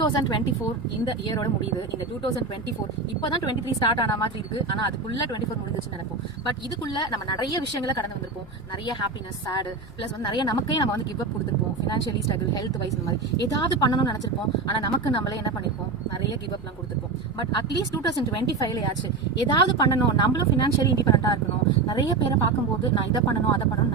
2024 இந்த இயரோட முடியுது. இந்த 2024 இப்பதான் 23 ஸ்டார்ட் ஆன மாதிரி இருக்கு. ஆனா அதுக்குள்ள 24 முடிஞ்சிச்சுன்னு நினைப்போம். பட் இதுக்குள்ள நம்ம நிறைய விஷயங்களை கடந்து வந்திருப்போம். நிறைய ஹாப்பினஸ், சேடு, பிளஸ் வந்து நிறைய நமக்கே நம்ம வந்து கிவ் அப் கொடுத்துருப்போம். ஃபினான்ஷியலி ஸ்ட்ரகிள், ஹெல்த் வைஸ் இந்த மாதிரி ஏதாவது பண்ணணும்னு நினைச்சிருப்போம். ஆனா நமக்கு நம்மளே என்ன பண்ணிருப்போம், நிறைய கிவ் அப்லாம் கொடுத்துருப்போம். பட் அட்லீஸ்ட் 2025 ஆச்சு ஏதாவது பண்ணணும், நம்மளும் ஃபினான்ஷியலி இண்டிபெண்டா இருக்கணும். நிறைய பேரை பார்க்கும்போது நான் இதை பண்ணணும் அதை பண்ணணும்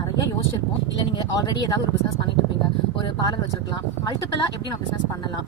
நிறைய யோசிச்சிருப்போம். இல்ல நீங்க ஆல்ரெடி ஏதாவது ஒரு பிசினஸ் பண்ணிட்டு இருப்பீங்க, ஒரு பார்லர் வச்சிருக்கலாம், மல்டிபிளா எப்படி நம்ம பிசினஸ் பண்ணலாம்.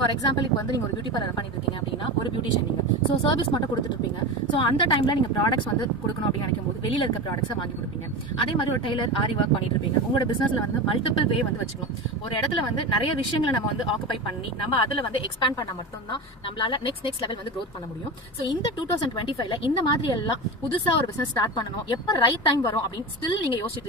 ஃபார் எக்ஸாம்பிள் இப்போ வந்து நீங்க ஒரு பியூட்டி பார்லர் பண்ணிட்டு இருக்கீங்க அப்படின்னா ஒரு பியூட்டிஷியன் நீங்க ஸோ சர்வீஸ் மட்டும் கொடுத்துட்டு இருப்பீங்க. ஸோ அந்த டைம்ல நீங்க ப்ராடக்ட்ஸ் வந்து கொடுக்கணும் அப்படின்னு நினைக்கும் போது வெளியில இருக்க ப்ராடக்ட்ஸை வாங்கி கொடுப்பீங்க. அதே மாதிரி ஒரு டெய்லர், ஆரி ஒர்க் பண்ணிட்டு இருப்பீங்க. உங்களோட பிசினஸ்ல வந்து மல்டிபிள் வே வந்து வச்சுக்கணும். ஒரு இடத்துல வந்து நிறைய விஷயங்களை நம்ம வந்து ஆக்குபை பண்ணி நம்ம அதுல வந்து எக்ஸ்பேண்ட் பண்ண மட்டும் தான் நம்மளால நெக்ஸ்ட் லெவல் வந்து க்ரோத் பண்ண முடியும். ஸோ இந்த 2025 இந்த மாதிரி எல்லாம் புதுசா ஒரு பிசினஸ் ஸ்டார்ட் பண்ணணும், எப்ப ரைட் டைம் வரும் அப்படின்னு ஸ்டில் நீங்க யோசிச்சுட்டு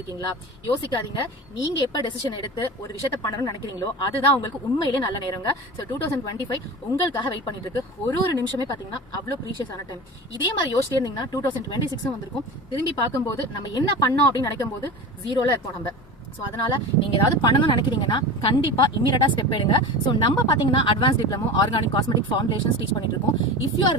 இருக்கீங்களா? யோசிக்காதீங்க. நீங்க எப்ப டெசிஷன் எடுத்து ஒரு விஷயத்தை பண்ணணும்னு நினைக்கிறீங்களோ அதுதான் உங்களுக்கு உண்மையிலே நல்ல நேரங்க. ஸோ 2025 உங்களுக்காக வெயிட் பண்ணிட்டு இருக்கு. ஒரு நிமிஷமே பாத்தீங்கன்னா அவ்வளவு ப்ரீஷியஸான டைம். இதே மாதிரி யோசிச்சே இருந்தீங்கன்னா 2026 வந்திருக்கும். திரும்பி பார்க்கும்போது நம்ம என்ன பண்ணோம் அப்படின்னு நினைக்கும் போது ஜீரோல இருப்போம் நம்ம. ஸோ அதனால நீங்க ஏதாவது பண்ணணும்னு நினைக்கிறீங்கன்னா கண்டிப்பா இமீடியட்டா ஸ்டெப் எடுங்க. ஸோ நம்ம பாத்தீங்கன்னா advance diploma organic cosmetic formulations teach பண்ணிட்டு இருக்கோம். If you are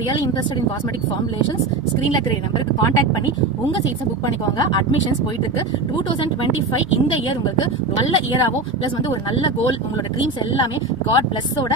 really interested in cosmetic formulations ஸ்கிரீன்ல தெரிய நம்பருக்கு கான்டாக்ட் பண்ணி உங்க சீட்ஸை புக் பண்ணிக்கோங்க. அட்மிஷன்ஸ் போயிட்டு இருக்கு. 2025 இந்த இயர் உங்களுக்கு நல்ல இயராவோ பிளஸ் வந்து ஒரு நல்ல கோல், உங்களோட ட்ரீம்ஸ் எல்லாமே காட் பிளஸோட